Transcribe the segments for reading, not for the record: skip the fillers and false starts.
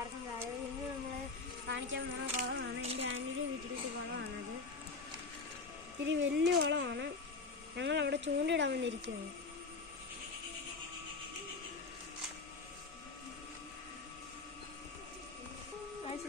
എല്ലാവർക്കും കാര്യം. ഇന്ന് നമ്മൾ കാണിക്കാൻ പോകുന്ന കുളമാണ്. എൻ്റെ ആൻറ്റിയുടെ വീട്ടിലത്തെ കുളമാണത്. ഇത്തിരി വലിയ കുളമാണ്. ഞങ്ങളവിടെ ചൂണ്ടിടാൻ വന്നിരിക്കുകയാണ്.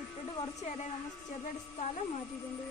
ഇട്ടിട്ട് കുറച്ച് നേരം നമ്മൾ ചെറുതായിട്ട് സ്ഥലം മാറ്റിയിട്ടുണ്ട്.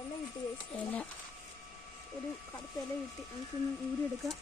ഇല കിട്ടി, ഒരു കറുത്ത ഇല കിട്ടി. നമുക്കൊന്ന് ഊരിയെടുക്കാം.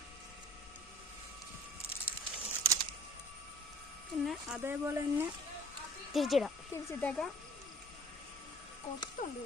പിന്നെ അതേപോലെ തന്നെ തിരിച്ചിട്ടേക്കാം. കൊത്തുണ്ട്,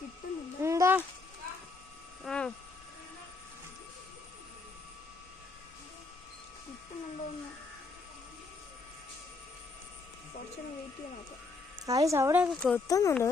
കിട്ടുന്നില്ല. എന്താ കിട്ടുന്നുണ്ടോന്ന് കുറച്ചൊന്ന് വെയിറ്റ് ചെയ്യാൻ നോക്കാം. അവിടെയൊക്കെ കൊത്തുന്നുണ്ട്,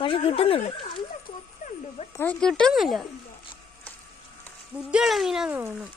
പക്ഷെ കിട്ടുന്നില്ല. നല്ല കൊത്തുണ്ട്, പക്ഷെ കിട്ടുന്നില്ല. ബുദ്ധിയുള്ള മീനാന്ന് തോന്നുന്നു.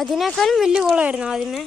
അതിനേക്കാളും വലിയ കുളമായിരുന്നു ആദ്യമേ.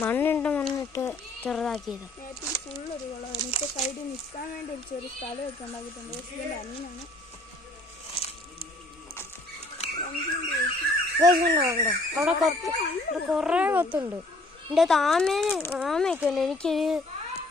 മണ്ണിട്ട് ചെറുതാക്കിയത്. ഫുള്ളൊരു കുളമായിരുന്നു. ഇപ്പൊ സൈഡിൽ നിൽക്കാൻ വേണ്ടി ഒരു ചെറിയ സ്ഥലമൊക്കെ ഉണ്ടാക്കിയിട്ടുണ്ട്. ഇതിന്റെ അനിയനാണ്. അവിടെ കൊറേ കൊത്തുണ്ട്. എൻ്റെ ആമയൊക്കെ ഉണ്ട്. എനിക്കൊരു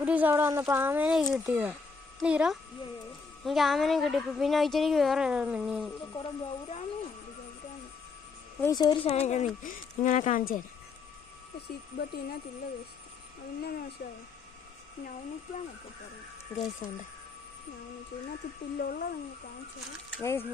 ദിവസം അവിടെ വന്നപ്പോൾ ആമേനെ കിട്ടിയതാ. തീരാ എനിക്ക് ആമേനെ കിട്ടിയപ്പോൾ പിന്നെ ആഴ്ചയിലേക്ക് വേറെ ഏതാണെന്നുണ്ട്. ഒരു സാധനം ഞാൻ നിങ്ങളെ കാണിച്ചു തരാം.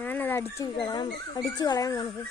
ഞാനത് അടിച്ചു കളയാൻ പോണത്.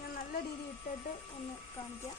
ഞാൻ നല്ല രീതിയിൽ ഇട്ടിട്ട് ഒന്ന് കാണിക്കാം.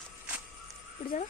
പിടിച്ചോ.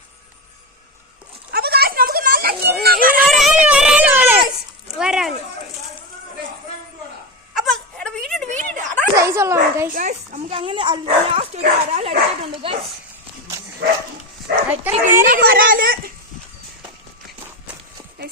നമുക്ക് അങ്ങനെ ലാസ്റ്റ് ഒരു വരാൽ അടിച്ചിട്ടുണ്ട്.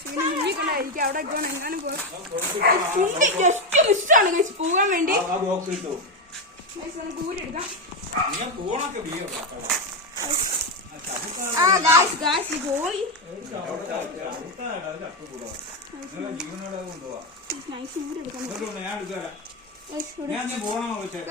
മുന്നിക്കൊണ്ടായിരിക്കും അവിടെ എങ്ങാനും ജസ്റ്റ് മിസ്സാണ് ഗൈസ് പോകാൻ വേണ്ടി. കൂരെടുക്കാം. പോയി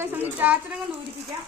നമുക്ക് ചാച്ചനം കൊണ്ട് ഊരിപ്പിക്കാം.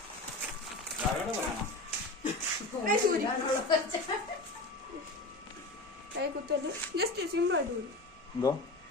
കുത്തല് ജസ്റ്റ് സിമ്പിൾ ആയിട്ട് ഊരും.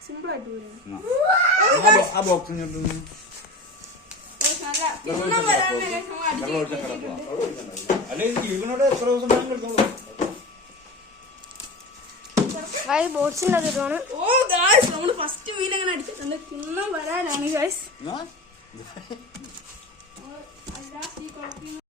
സിമ്പിൾ ആയിട്ട് ഊരും. ബോട്ട്സിന്റെ അതിട്ടാണ്. ഓ ഗായ്സ്, നമ്മള് ഫസ്റ്റ് മീൻ അങ്ങനെ അടിച്ചിട്ടുണ്ട്. കിണ്ണം വരാനാണ് ഗായ്സ്.